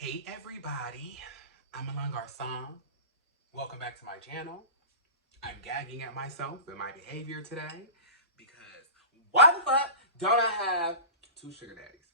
Hey everybody, I'm Omg I. Welcome back to my channel. I'm gagging at myself and my behavior today because why the fuck don't I have two sugar daddies?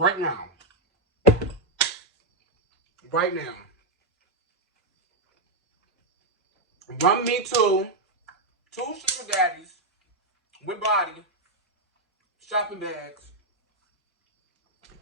Right now. Right now. Run me two sugar daddies with body, shopping bags,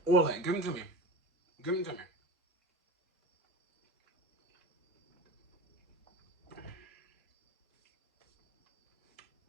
all that. Give them to me. Give them to me.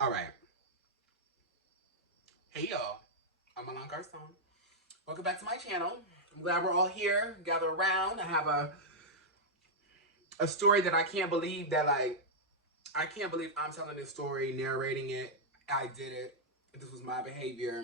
Alright. Hey y'all. I'm Omg I. Welcome back to my channel. I'm glad we're all here, gather around. I have a story that I can't believe I can't believe I'm telling this story, narrating it. I did it. This was my behavior.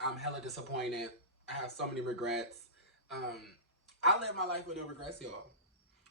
I'm hella disappointed. I have so many regrets. I live my life with no regrets, y'all.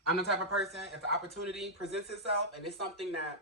I'm the type of person, if the opportunity presents itself and it's something that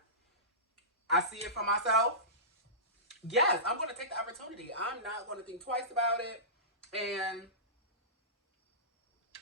I see it for myself, yes, I'm going to take the opportunity. I'm not going to think twice about it. And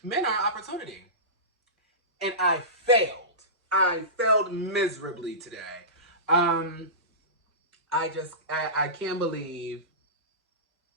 men are opportunity. And I failed. I failed miserably today. I can't believe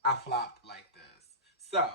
I flopped like this. So,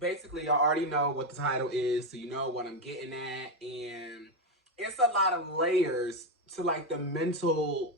basically, y'all already know what the title is, so you know what I'm getting at. And it's a lot of layers to, like, the mental,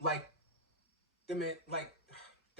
like, the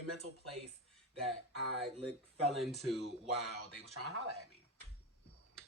mental place that I fell into while they was trying to holler at me.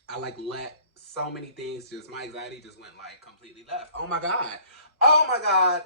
I let so many things my anxiety just went like completely left. Oh my God. Oh my God.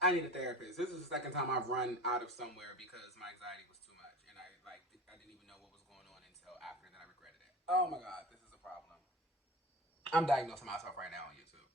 I need a therapist. This is the second time I've run out of somewhere because my anxiety was too much. And I didn't even know what was going on until after that I regretted it. Oh my God. This is a problem. I'm diagnosing myself right now on YouTube.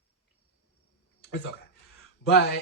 It's okay. But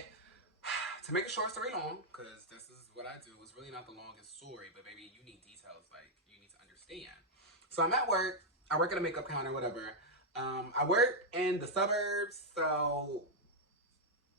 to make a short story long, because this is what I do, it's really not the longest story, but maybe you need details, like you need to understand. So I'm at work. I work at a makeup counter, whatever. I work in the suburbs, so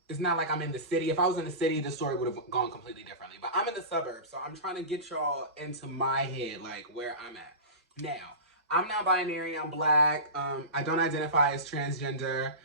it's not like I'm in the city. If I was in the city, the story would have gone completely differently. But I'm in the suburbs, so I'm trying to get y'all into my head, like where I'm at. Now, I'm not binary. I'm black. I don't identify as transgender.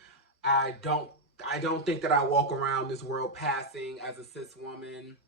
I don't. I don't think that I walk around this world passing as a cis woman.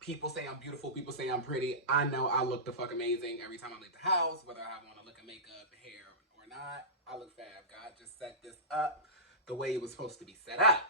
People say I'm beautiful. People say I'm pretty. I know I look the fuck amazing every time I leave the house, whether I have on a look of makeup, hair, or not. I look fab. God just set this up the way it was supposed to be set up.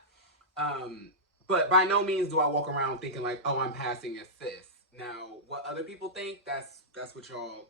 But by no means do I walk around thinking like, oh, I'm passing as cis. Now, what other people think, that's what y'all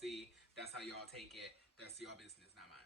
see. That's how y'all take it. That's your business, not mine.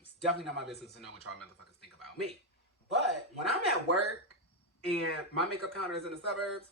It's definitely not my business to know what y'all motherfuckers think about me. But when I'm at work and my makeup counter is in the suburbs,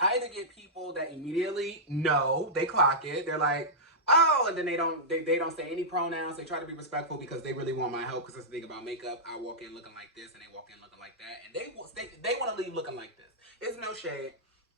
I either get people that immediately know, they clock it. They're like, oh, and then they don't say any pronouns. They try to be respectful because they really want my help. Because that's the thing about makeup. I walk in looking like this, and they walk in looking like that, and they want to leave looking like this. It's no shade.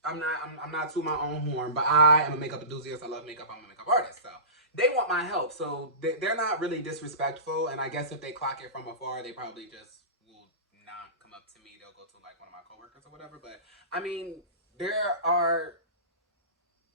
I'm not to my own horn, but I am a makeup enthusiast. I love makeup. I'm a makeup artist, so they want my help. So they're not really disrespectful. And I guess if they clock it from afar, they probably just will not come up to me. They'll go to like one of my coworkers or whatever. But I mean, there are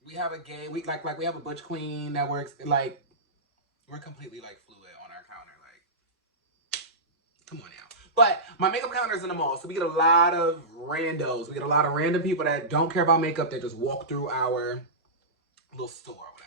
we have a gay we have a butch queen that works like we're completely like fluid on our counter. Like, come on now. But my makeup counter is in the mall, so we get a lot of randos. We get a lot of random people that don't care about makeup that just walk through our little store or whatever.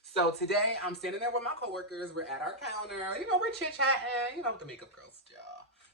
So today I'm standing there with my coworkers. We're at our counter. You know, we're chit chatting. You know what the makeup girls do.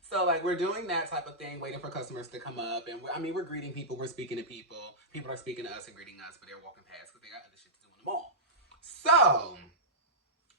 So like we're doing that type of thing, waiting for customers to come up, and we're greeting people. We're speaking to people. People are speaking to us and greeting us, but they're walking past because they got other shit to do in the mall. So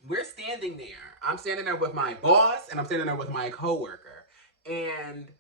we're standing there. I'm standing there with my boss, and I'm standing there with my coworker, and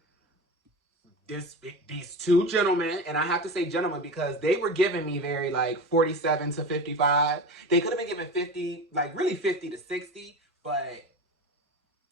these two gentlemen, and I have to say gentlemen because they were giving me very like 47 to 55. They could have been given 50, like really 50 to 60, but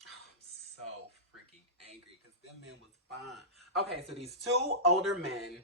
I'm so freaking angry because them men was fine. Okay, so these two older men,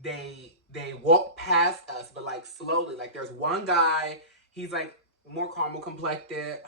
they walk past us, but like slowly. Like there's one guy, he's like more caramel complected.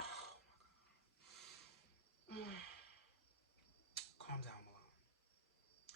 Calm down, Malone.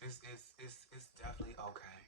It's definitely okay.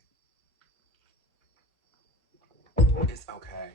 It's okay.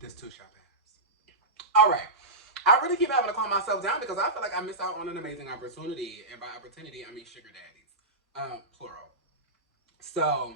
This too shall pass. All right. I really keep having to calm myself down because I feel like I miss out on an amazing opportunity. And by opportunity, I mean sugar daddies. Plural. So,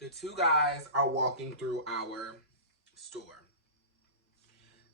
the two guys are walking through our store.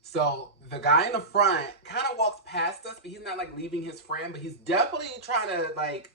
So, the guy in the front kind of walks past us, but he's not, like, leaving his friend. But he's definitely trying to, like,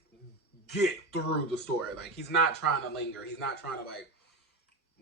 get through the store. Like, he's not trying to linger. He's not trying to, like,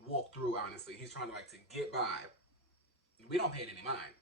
walk through, honestly. He's trying to, like, to get by. We don't pay it any mind.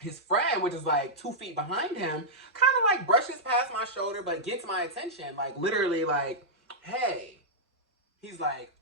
His friend, which is like 2 feet behind him, kind of like brushes past my shoulder, but gets my attention. Like, literally, like, hey. He's like,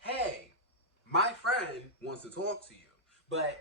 hey, my friend wants to talk to you. But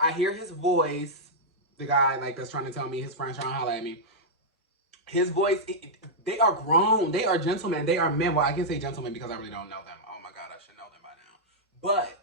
I hear his voice, the guy, like, that's trying to tell me his friend's trying to holler at me. His voice, they are grown. They are gentlemen. They are men. Well, I can say gentlemen because I really don't know them. Oh, my God, I should know them by now. But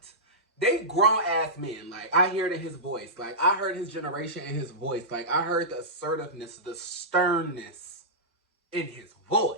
they grown-ass men. Like, I hear it in his voice. Like, I heard his generation in his voice. Like, I heard the assertiveness, the sternness in his voice.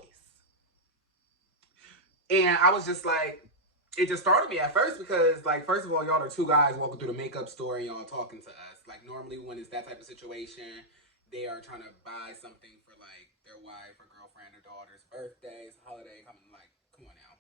And I was just like, it just started me at first because, like, first of all, y'all are two guys walking through the makeup store and y'all talking to us. Like, normally when it's that type of situation, they are trying to buy something for, like, their wife or girlfriend or daughter's birthdays, holiday, coming, like, come on now.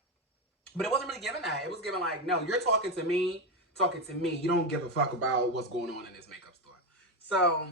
But it wasn't really giving that. It was giving like, no, you're talking to me. You don't give a fuck about what's going on in this makeup store. So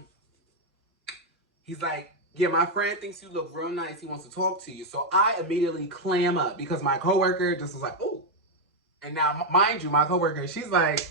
he's like, yeah, my friend thinks you look real nice. He wants to talk to you. So I immediately clam up because my coworker just was like, oh. And now, mind you, my coworker, she's like,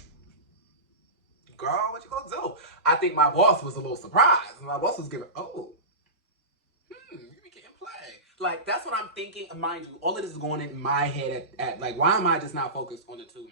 girl, what you gonna do? I think my boss was a little surprised. My boss was giving, you be getting play. Like, that's what I'm thinking. Mind you, all of this is going in my head at like, why am I just not focused on the two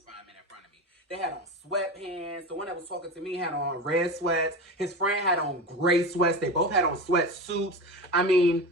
fine men in front of me? They had on sweatpants. The one that was talking to me had on red sweats. His friend had on gray sweats. They both had on sweatsuits. I mean,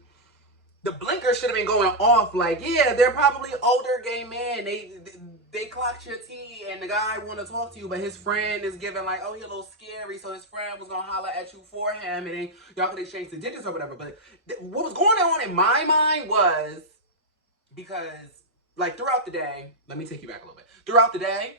the blinker should have been going off. Like, yeah, they're probably older gay men. They clocked your tea and the guy want to talk to you, but his friend is giving like, oh, he a little scary, so his friend was going to holler at you for him, and then y'all could exchange the digits or whatever. But what was going on in my mind was, because, like, throughout the day, let me take you back a little bit. Throughout the day,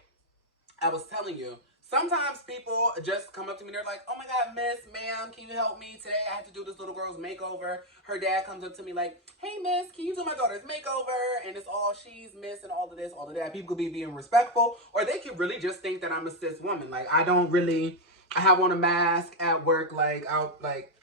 I was telling you, sometimes people just come up to me, they're like, oh my God, miss, ma'am, can you help me? Today I have to do this little girl's makeover. Her dad comes up to me like, hey, miss, can you do my daughter's makeover? And it's all she's miss and all of this, all of that. People could be being respectful, or they could really just think that I'm a cis woman. Like, I have on a mask at work, like,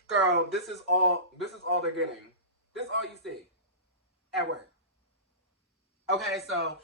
girl, this is all they're getting. This is all you see at work. Okay, so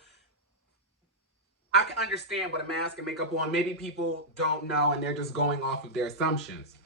I can understand what a mask and makeup on. Maybe people don't know and they're just going off of their assumptions.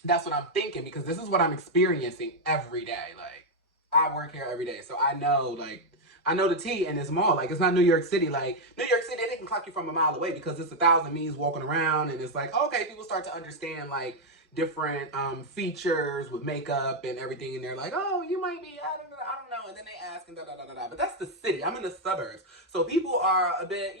That's what I'm thinking because this is what I'm experiencing every day. Like, I work here every day, so I know the tea in this mall. Like, it's not New York City. Like, New York City, they can clock you from a mile away because it's 1,000 me's walking around, and it's like, okay, people start to understand, like, different features with makeup and everything, and they're like, oh, you might be, I don't know, and then they ask and da-da-da-da-da. But that's the city. I'm in the suburbs. So people are a bit,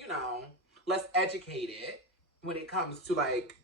less educated when it comes to, like,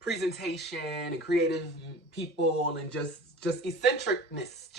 presentation and creative people and just eccentricness.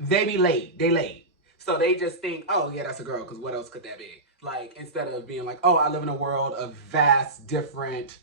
They be late. They late. So they just think, oh, yeah, that's a girl, because what else could that be? Like, instead of being like, oh, I live in a world of vast, different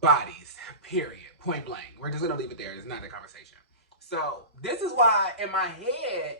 bodies, period, point blank. We're just going to leave it there. It's not a conversation. So this is why in my head,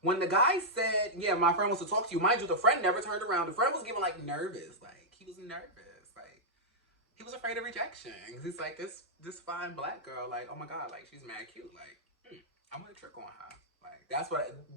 when the guy said, yeah, my friend wants to talk to you, mind you, the friend never turned around. The friend was getting, like, nervous. Like, he was nervous. Like, he was afraid of rejection. He's like, this fine black girl, like, oh my God, like, she's mad cute. Like, I'm going to trick on her. Like,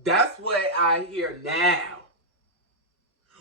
that's what I hear now.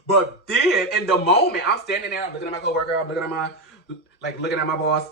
But then, in the moment, I'm standing there, I'm looking at my coworker, I'm looking at my boss,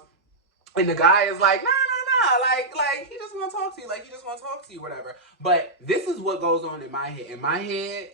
and the guy is like, nah, like, he just want to talk to you, like, he just want to talk to you, whatever. But this is what goes on in my head. In my head,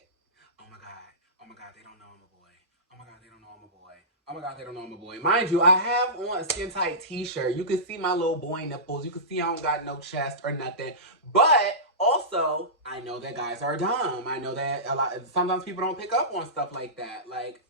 oh my God, they don't know I'm a boy. Oh my God, they don't know I'm a boy. Oh my God, they don't know I'm a boy. Mind you, I have on a skin-tight t-shirt. You can see my little boy nipples. You can see I don't got no chest or nothing. But also, I know that guys are dumb. I know that sometimes people don't pick up on stuff like that. Like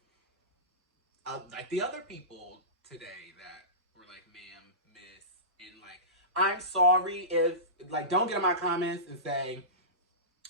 the other people today that were like, ma'am, miss, and like, I'm sorry if, like, don't get in my comments and say,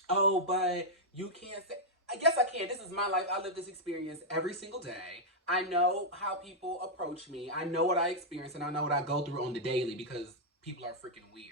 oh, but you can't say, I guess I can. This is my life. I live this experience every single day. I know how people approach me. I know what I experience and I know what I go through on the daily because people are freaking weird.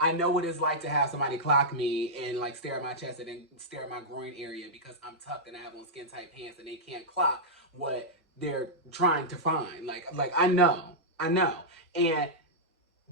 I know what it's like to have somebody clock me and like stare at my chest and then stare at my groin area because I'm tucked and I have on skin tight pants and they can't clock what they're trying to find. Like I know. And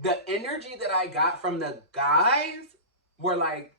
the energy that I got from the guys were like,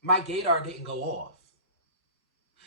my gaydar didn't go off.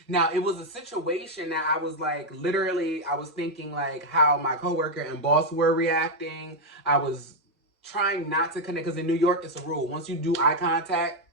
Now, it was a situation that I was like, literally, I was thinking like how my coworker and boss were reacting. I was trying not to connect because in New York, it's a rule. Once you do eye contact,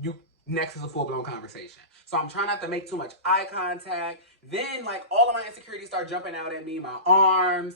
you next is a full-blown conversation. So I'm trying not to make too much eye contact. Then like all of my insecurities start jumping out at me, my arms,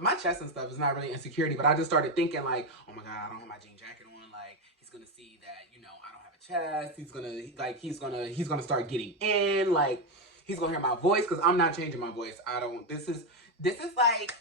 my chest and stuff is not really insecurity, but I just started thinking like, oh my God, I don't have my jean jacket on. Like he's gonna see that, you know, I don't have a chest. He's gonna start getting in. Like he's gonna hear my voice because I'm not changing my voice. This is like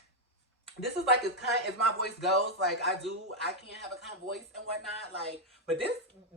as my voice goes. Like I can't have a kind of voice and whatnot. Like, but this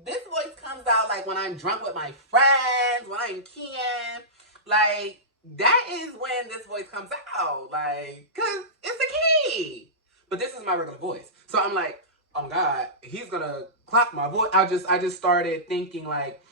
voice comes out like when I'm drunk with my friends, when I'm keying. Like that is when this voice comes out. Like, cause it's the key. But this is my regular voice. So I'm like, oh God, he's gonna clock my voice. I just started thinking like,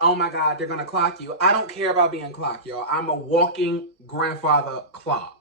oh my God, they're gonna clock you. I don't care about being clocked, y'all. I'm a walking grandfather clock.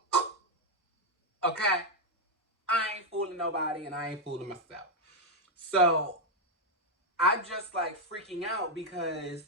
Okay? I ain't fooling nobody and I ain't fooling myself. So I'm just like freaking out because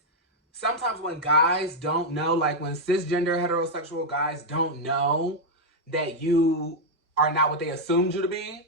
sometimes when guys don't know, like when cisgender heterosexual guys don't know that you are not what they assumed you to be,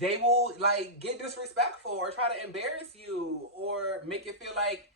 they will like get disrespectful or try to embarrass you or make it feel like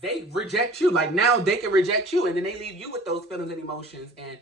they reject you. Like now they can reject you and then they leave you with those feelings and emotions. And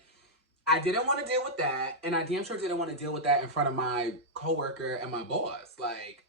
I didn't want to deal with that, and I damn sure didn't want to deal with that in front of my coworker and my boss. Like,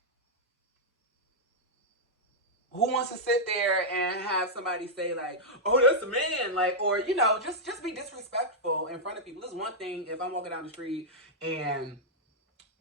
who wants to sit there and have somebody say like, "Oh, that's a man," like, or you know, just be disrespectful in front of people. It's one thing if I'm walking down the street and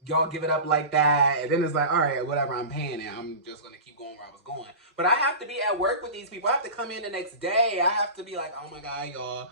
y'all give it up like that, and then it's like, all right, whatever, I'm paying it. I'm just gonna keep going where I was going. But I have to be at work with these people. I have to come in the next day. I have to be like, oh my God, y'all,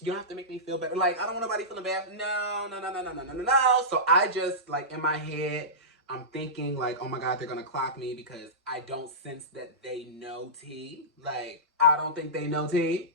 you don't have to make me feel better. Like, I don't want nobody feeling bad. No. So I just, like, in my head, I'm thinking like, oh my God, they're gonna clock me because I don't sense that they know T. Like, I don't think they know T.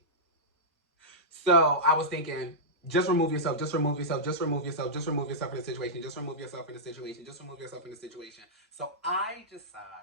So I was thinking, just remove yourself, just remove yourself, just remove yourself, just remove yourself in the situation, just remove yourself in the situation, just remove yourself in the situation. So I decide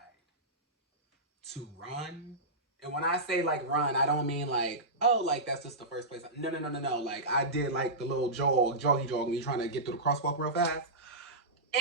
to run. And when I say like run, I don't mean like, oh, like that's just the first place. No. Like I did like the little joggy when you're trying to get through the crosswalk real fast.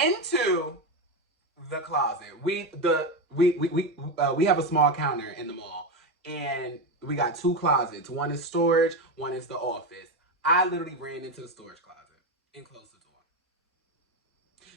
Into the closet. We have a small counter in the mall. And we got two closets. One is storage, one is the office. I literally ran into the storage closet and closed the door.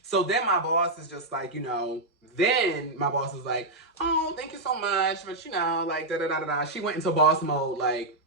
So then my boss is just like, you know, then my boss is like, oh, thank you so much. But, you know, like, da-da-da-da-da. She went into boss mode, like,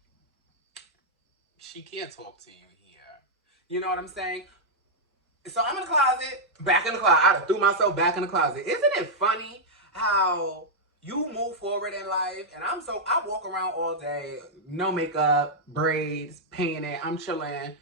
she can't talk to you here. You know what I'm saying? So I'm in the closet, back in the closet. I threw myself back in the closet. Isn't it funny how you move forward in life, and I walk around all day, no makeup, braids, painted, I'm chilling,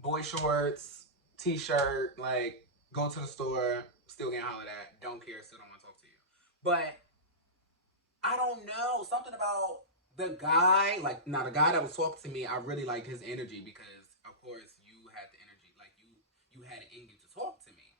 boy shorts, t-shirt, like, go to the store, still getting hollered at, don't care, still don't want to talk to you. But, I don't know, something about the guy, like, now the guy that was talking to me, I really liked his energy because, of course, you had the energy, like, you had it in you to talk to me.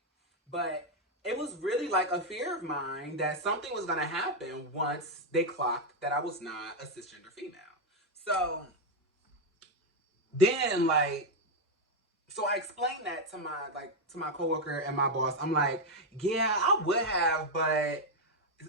But it was really like a fear of mine that something was going to happen once they clocked that I was not a cisgender female. So then like, so I explained that to my coworker and my boss. I'm like, yeah, I would have, but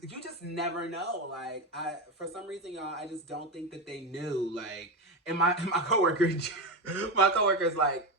you just never know. Like for some reason, y'all, I just don't think that they knew. Like, and my coworker, my coworker's like,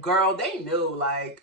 girl, they knew, like,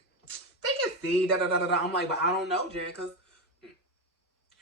they can see, da-da-da-da-da. I'm like, but I don't know, Jen, because...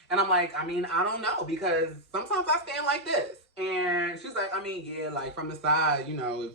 And I'm like, I mean, I don't know, because sometimes I stand like this. And she's like, I mean, yeah, like, from the side, you know,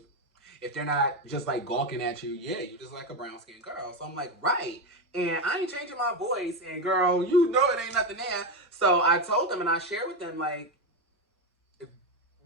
if they're not just, like, gawking at you, yeah, you're just like a brown-skinned girl. So I'm like, right. And I ain't changing my voice. And, girl, you know it ain't nothing there. So I told them, and I shared with them, like,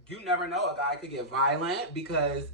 you never know. A guy could get violent because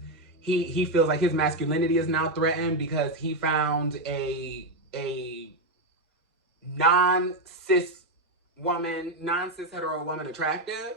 he feels like his masculinity is now threatened because he found a non-cis woman, non-cis hetero woman attractive.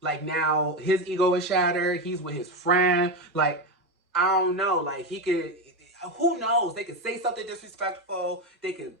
Like now his ego is shattered. He's with his friend. Like, I don't know. Like he could, who knows? They could say something disrespectful. They could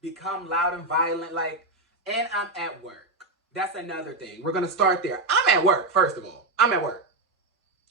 become loud and violent. Like, and I'm at work. That's another thing. We're going to start there. I'm at work, first of all. I'm at work.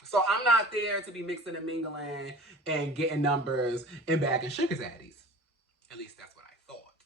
So I'm not there to be mixing and mingling and getting numbers and bagging sugar daddies. At least that's what I thought.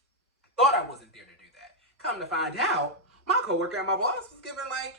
I thought I wasn't there to do that. Come to find out, my coworker and my boss was giving like,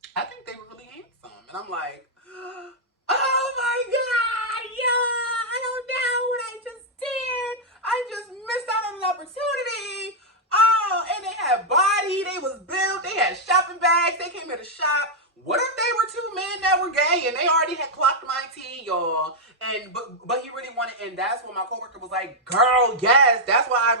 I think they were really handsome. And I'm like, oh my God, yeah, I don't know what I just did. I just missed out on an opportunity. Oh, and they had body, they was built, they had shopping bags, they came here to shop. What if they were two men that were gay and they already had clocked my tea, y'all? And but he really wanted, and that's when my coworker was like, girl, yes, that's why I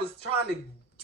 was trying to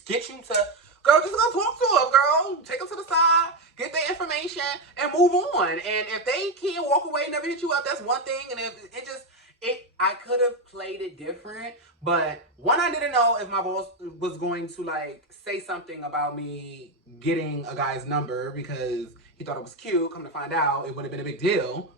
get you to, girl, just go talk to her, girl. Take them to the side, get their information, and move on. And if they can't walk away and never hit you up, that's one thing. And if I could have played it different, but one, I didn't know if my boss was going to like say something about me getting a guy's number because he thought it was cute. Come to find out, it would have been a big deal.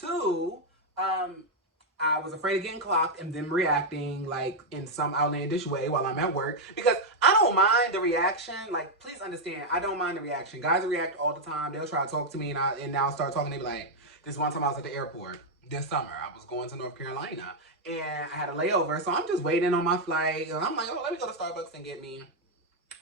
Two, I was afraid of getting clocked and them reacting like in some outlandish way while I'm at work because I don't mind the reaction. Like, please understand, I don't mind the reaction. Guys react all the time. They'll try to talk to me and now start talking. They be like, this one time I was at the airport this summer. I was going to North Carolina and I had a layover. So I'm just waiting on my flight. And I'm like, oh, let me go to Starbucks and get me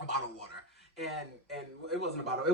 a bottle of water. And it wasn't a bottle. It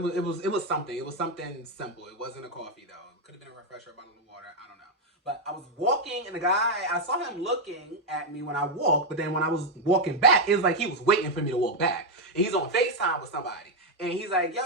was something. It was something simple. It wasn't a coffee though. It could have been a refresher, a bottle of water. I don't know. But I was walking and the guy, I saw him looking at me when I walked, but then when I was walking back, it was like he was waiting for me to walk back. And he's on FaceTime with somebody. And he's like, yo.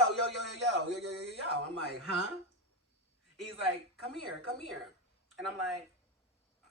I'm like, huh? He's like, come here. And I'm like,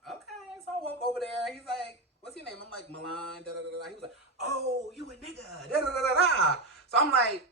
okay. So I walk over there. He's like, what's your name? I'm like, Milan, da-da-da-da. He was like, oh, you a nigga, da-da-da-da-da. So I'm like,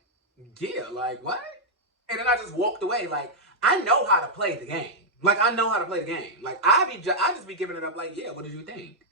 yeah, like, what? And then I just walked away. Like, I know how to play the game. Like, I know how to play the game. Like, I just be giving it up like, yeah, what did you think?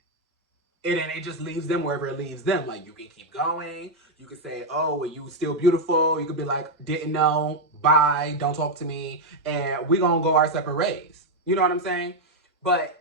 And then it just leaves them wherever it leaves them. Like, you can keep going. You can say, oh, well, you still beautiful. You could be like, didn't know. Bye. Don't talk to me. And we gonna go our separate ways. You know what I'm saying? But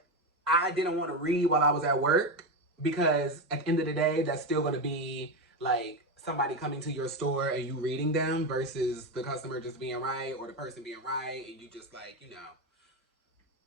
I didn't want to read while I was at work because at the end of the day, that's still going to be like somebody coming to your store and you reading them versus the customer just being right or the person being right. And you just like,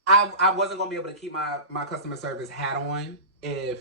I wasn't going to be able to keep my customer service hat on if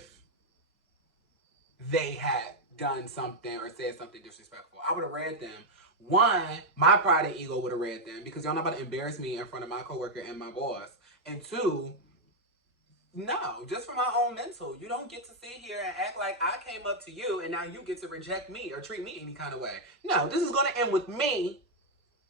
they had done something or said something disrespectful. I would have read them. One, my pride and ego would have read them because y'all not about to embarrass me in front of my coworker and my boss. And two, no, just for my own mental. You don't get to sit here and act like I came up to you and now you get to reject me or treat me any kind of way. No, this is going to end with me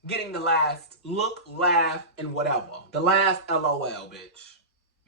getting the last look, laugh, and whatever. The last LOL, bitch.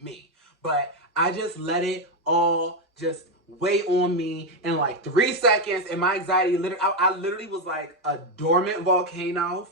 Me. But I just let it all just weigh on me in like 3 seconds, and my anxiety I literally was like a dormant volcano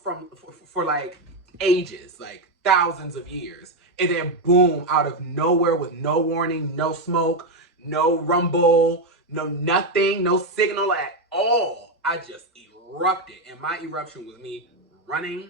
for like ages, like thousands of years. And then boom, out of nowhere with no warning, no smoke, no rumble, no nothing, no signal at all. I just erupted. And my eruption was me running.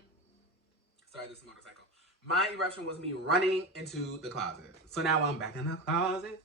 Sorry, this is a motorcycle. My eruption was me running into the closet. So now I'm back in the closet.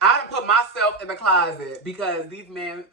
I done put myself in the closet because these men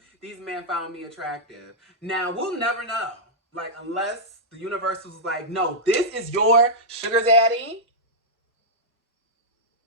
found me attractive. Now, we'll never know. Like, unless the universe was like, no, this is your sugar daddy.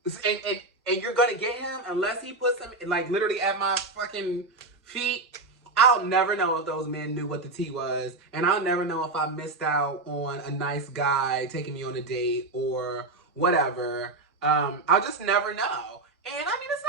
And you're going to get him unless he puts him, like, literally at my fucking feet. I'll never know if those men knew what the tea was. And I'll never know if I missed out on a nice guy taking me on a date or whatever. I'll just never know. And I mean, it's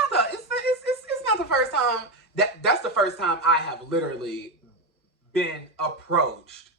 not the first time that's the first time I have literally been approached.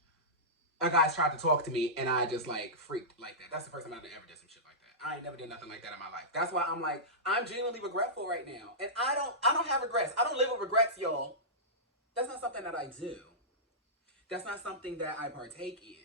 A guy's tried to talk to me and I just like freaked like that. That's the first time I've ever did some shit like that. I ain't never did nothing like that in my life. That's why I'm like, I'm genuinely regretful right now. And I don't have regrets. I don't live with regrets, y'all. That's not something that I do. That's not something that I partake in.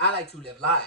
I like to live life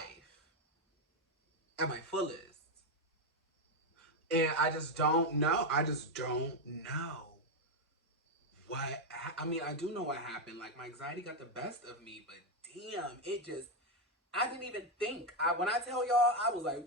at my fullest. And I just don't know. I just don't know what. I mean, I do know what happened. Like, my anxiety got the best of me, but damn, it just. I didn't even think. When I tell y'all, I was like,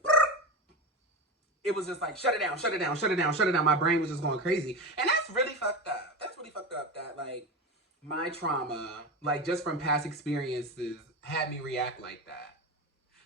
it was just like, shut it down, shut it down, shut it down, shut it down. My brain was just going crazy. And that's really fucked up. That's really fucked up that, like, my trauma, like, just from past experiences, had me react like that.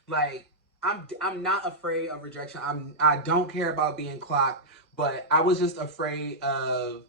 Like, I'm not afraid of rejection. I don't care about being clocked, but I was just afraid of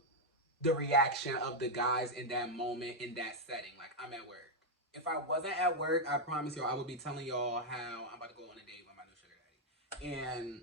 the reaction of the guys in that moment, in that setting. Like, I'm at work. If I wasn't at work, I promise y'all I would be telling y'all how I'm about to go on a date with my new sugar daddy. And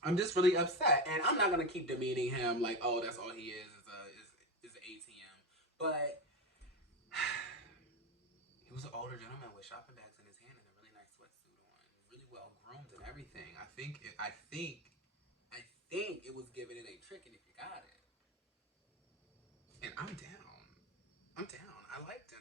I'm just really upset. And I'm not gonna keep demeaning him like, oh, that's all he is an ATM. But he was an older gentleman with shopping bags in his hand and a really nice sweatsuit on, really well groomed and everything. I think it was giving it a trick, and if you got it. And I'm down. I like dinner.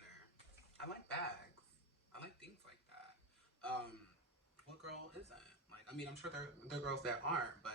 I like bags. I like things like that. What girl isn't? Like, I mean, I'm sure there are girls that aren't, but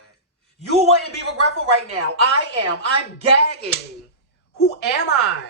you wouldn't be regretful right now. I am. I'm gagging. Who am I?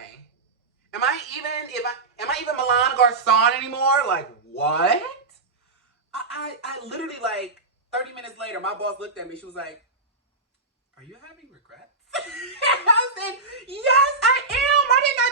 Am I even Milan Garcon anymore? Like, what? I literally, like, 30 minutes later, my boss looked at me. She was like, are you having regrets? I said, yes, I am. Why didn't I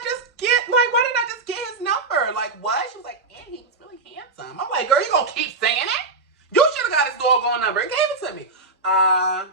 just get his number? Like, what? She was like, and he was really handsome. I'm like, girl, you gonna keep saying it? You should have got his doggone number and gave it to me. I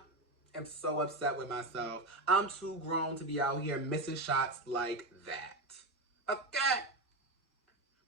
am so upset with myself. I'm too grown to be out here missing shots like that. Okay?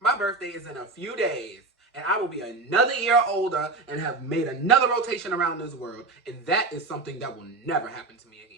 My birthday is in a few days, and I will be another year older and have made another rotation around this world, and that is something that will never happen to me again.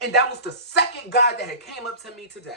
And that was the second guy that had came up to me today.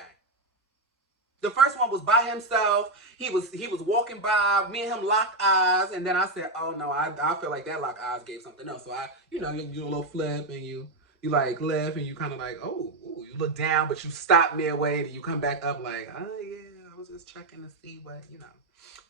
The first one was by himself. He was walking by. Me and him locked eyes. And then I said, oh, no, I feel like that locked eyes gave something else. So you do a little flip and you like lift and you kind of like, oh, ooh, you look down, but you stop midway and you come back up like, oh, yeah, I was just checking to see what,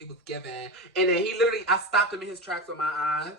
it was given. And then I stopped him in his tracks with my eyes.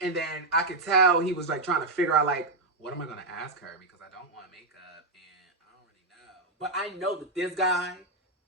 And then I could tell he was like trying to figure out like, what am I going to ask her? Because I don't want makeup and I don't really know. But I know that this guy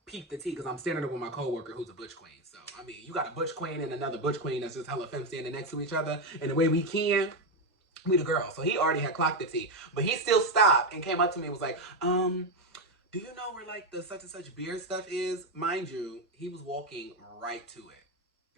peeped the tea because I'm standing there with my coworker who's a butch queen. So, I mean, you got a butch queen and another butch queen that's just hella femme standing next to each other. And the way we the girl. So he already had clocked the tea. But he still stopped and came up to me and was like, do you know where like the such and such beer stuff is? Mind you, he was walking right to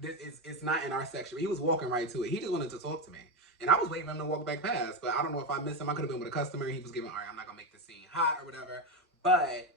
it. It's not in our section. He was walking right to it. He just wanted to talk to me. And I was waiting for him to walk back past, but I don't know if I missed him. I could have been with a customer. He was giving, all right, I'm not going to make the scene hot or whatever. But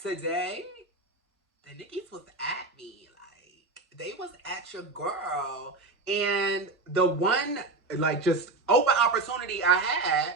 today, the Nickies was at me. Like, they was at your girl. And the one, like, just open opportunity I had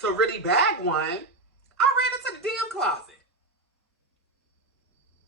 to really bag one, I ran into the damn closet.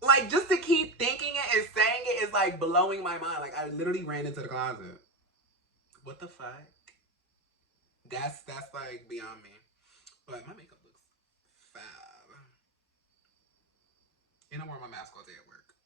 Like, just to keep thinking it and saying it is, like, blowing my mind. Like, I literally ran into the closet. What the fuck? That's like beyond me. But my makeup looks fab. And I'm wearing my mask all day at work.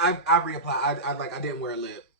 I reapplied. I didn't wear a lip.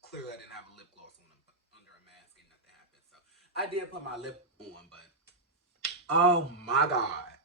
Clearly I didn't have a lip gloss on under a mask and nothing happened. So I did put my lip on, but oh my God.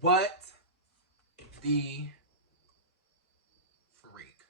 What the freak?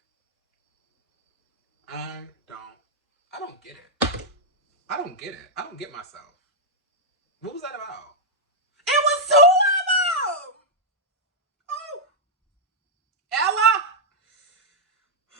I don't get it. I don't get it. I don't get myself. What was that about? It was two of them! Oh. Ella!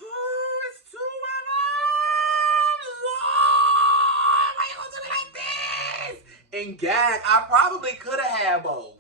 Oh, it's two of them! Oh, why you gonna do me like this? And gag, I probably could have had both.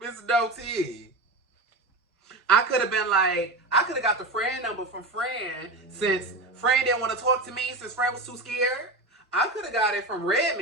Miss No T. I could have been like, I could have got the friend number from Fran since Fran didn't want to talk to me since Fran was too scared. I could have got it from Red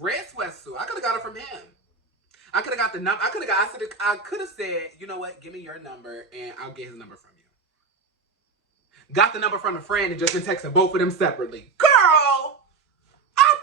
Sweatsuit. I could have got it from him. I could have got the number. I could have said, you know what? Give me your number and I'll get his number from you. Got the number from a friend and just been texting both of them separately. Girl!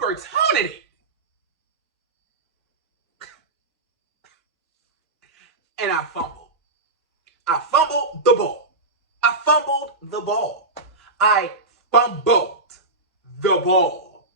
Opportunity! and I fumbled. I fumbled the ball. I fumbled the ball. I fumbled the ball.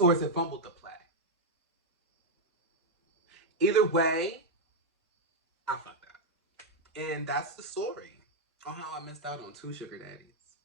Or is it fumbled the play? Either way, I fucked up. And that's the story on how I missed out on 2 sugar daddies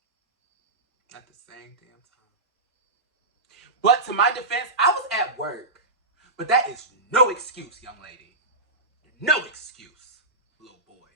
at the same damn time. But to my defense, I was at work. But that is no excuse, young lady. No excuse, little boy.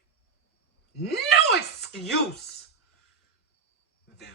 No excuse. Them.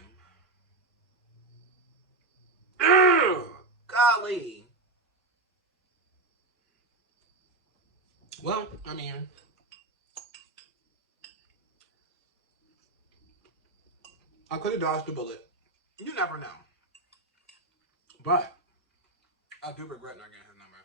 Ugh, golly. Well, I mean, I could have dodged a bullet. You never know. But I do regret not getting his number.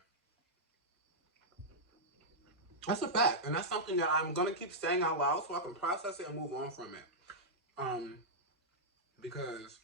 That's a fact. And that's something that I'm going to keep saying out loud so I can process it and move on from it. Because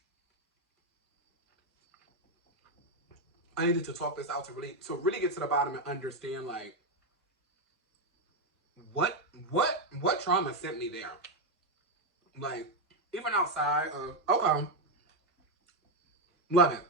I needed to talk this out to really get to the bottom and understand, like, what trauma sent me there. Like, even outside of, okay, love it.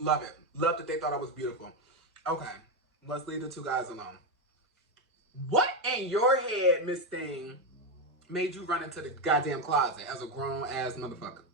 Love it. Love that they thought I was beautiful. Okay, let's leave the 2 guys alone. What in your head, Miss Thing, made you run into the goddamn closet as a grown-ass motherfucker?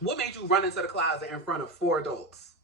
What made you run into the closet in front of 4 adults?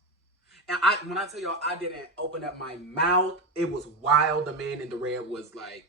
And when I tell y'all I didn't open up my mouth, it was wild. The man in the red was like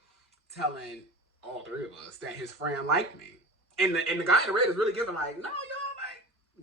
telling all 3 of us that his friend liked me. And the guy in the red is really giving like, no,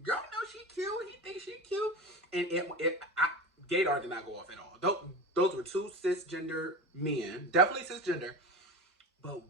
y'all know she cute. He thinks she cute. And gaydar did not go off at all. Those were 2 cisgender men. Definitely cisgender. But,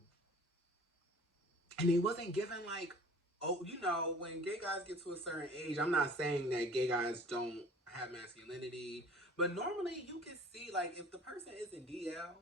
and he wasn't giving like, oh, you know, when gay guys get to a certain age, I'm not saying that gay guys don't have masculinity, but normally you can see, like, if the person is in DL,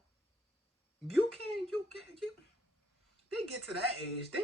they get to that age, they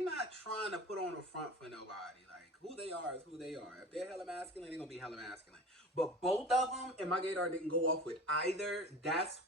not trying to put on a front for nobody. Like, who they are is who they are. If they're hella masculine, they're gonna be hella masculine. But both of them, and my gaydar didn't go off with either, that's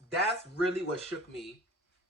really what shook me.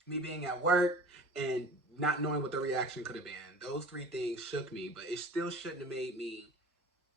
Me being at work and not knowing what the reaction could have been. Those 3 things shook me, but it still shouldn't have made me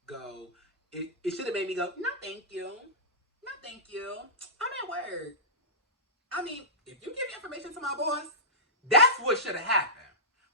go, it should have made me go, no thank you. No thank you. I'm at work. I mean, if you give information to my boss, that's what should have happened.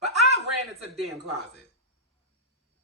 But I ran into the damn closet.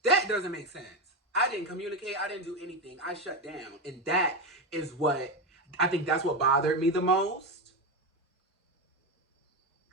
That doesn't make sense. I didn't communicate. I didn't do anything. I shut down. And that is what, I think that's what bothered me the most.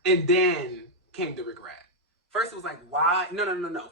And then came the regret. First it was like, why? No.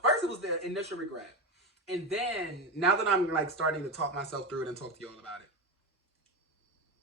First it was the initial regret. And then, now that I'm like starting to talk myself through it and talk to y'all about it,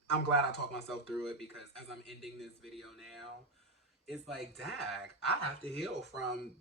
I'm glad I talked myself through it, because as I'm ending this video now, it's like, dag, I have to heal from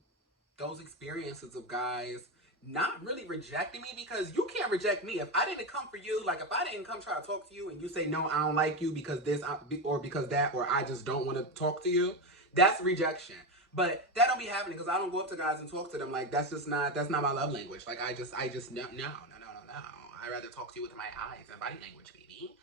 those experiences of guys not really rejecting me, because you can't reject me. If I didn't come for you, like if I didn't come try to talk to you and you say, no, I don't like you because this or because that, or I just don't want to talk to you, that's rejection. But that don't be happening, because I don't go up to guys and talk to them. Like, that's not my love language. Like, I just, no. I'd rather talk to you with my eyes and body language, baby.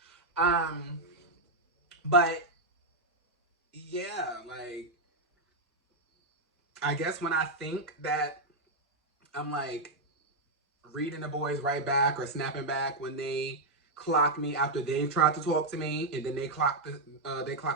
But, yeah, like, I guess when I think that I'm, like, reading the boys right back or snapping back when they clock me after they've tried to talk to me, and then they clock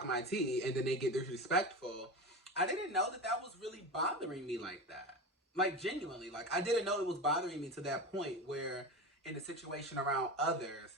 my tea, and then they get disrespectful, I didn't know that was really bothering me like that. Like, genuinely. Like, I didn't know it was bothering me to that point where in a situation around others,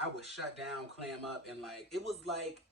I would shut down, clam up, and like, it was like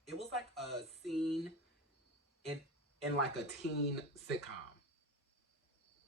a scene in like a teen sitcom.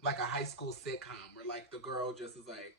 Like a high school sitcom where like the girl just is like,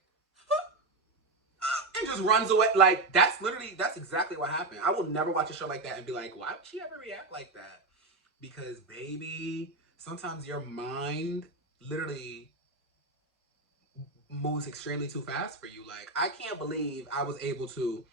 and just runs away. Like, that's exactly what happened. I will never watch a show like that and be like, why would she ever react like that? Because, baby, sometimes your mind literally moves extremely too fast for you. Like, I can't believe I was able to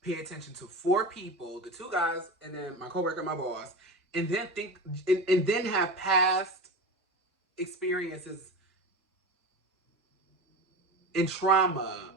pay attention to 4 people, the 2 guys, and then my coworker, my boss, and then and then have past experiences and trauma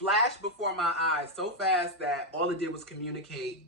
flashed before my eyes so fast that all it did was communicate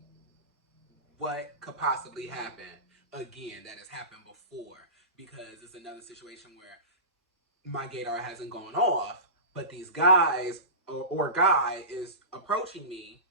what could possibly happen again that has happened before, because it's another situation where my gaydar hasn't gone off, but these guys or guy is approaching me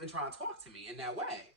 and trying to talk to me in that way.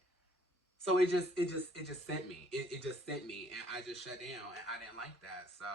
So it just sent me. It just sent me, and I just shut down, and I didn't like that. So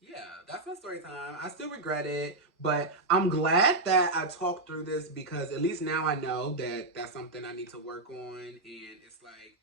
yeah, that's my story time. I still regret it, but I'm glad that I talked through this, because at least now I know that that's something I need to work on. And it's like,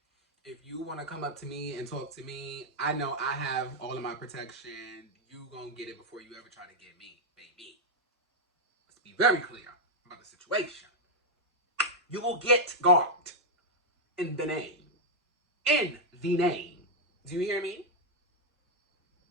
if you want to come up to me and talk to me, I know I have all of my protection. You gonna get it before you ever try to get me, baby. Let's be very clear about the situation. You will get gagged in the name. In the name. Do you hear me?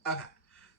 Okay.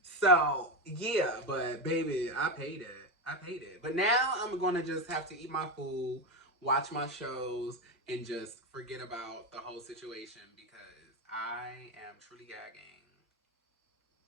So, yeah, but baby, I paid it. I paid it. But now I'm going to just have to eat my food, watch my shows, and just forget about the whole situation, because I am truly gagging.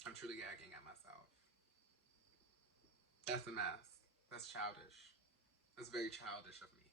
I'm truly gagging at myself. That's a mess. That's childish. That's very childish of me.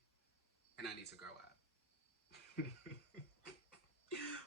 And I need to grow up.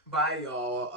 Bye, y'all.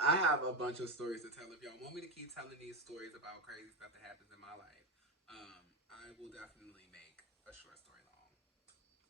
I have a bunch of stories to tell. If y'all want me to keep telling these stories about crazy stuff that happens in my life, I will definitely make a short story long.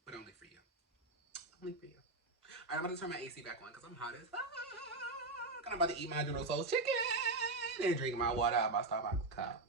But only for you. Only for you. Alright, I'm about to turn my AC back on because I'm hot as fuck. I'm about to eat my General Tso's chicken and drink my water out of my Starbucks cup.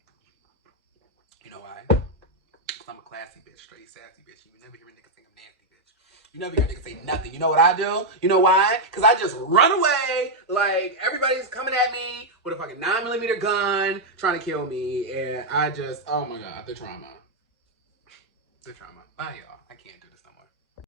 You know why? Because I'm a classy bitch, straight sassy bitch. You never hear a nigga say I'm nasty bitch. You never hear a nigga say nothing. You know what I do? You know why? Because I just run away like everybody's coming at me with a fucking 9mm gun trying to kill me. And I just, oh my God, the trauma. The trauma. Bye, y'all.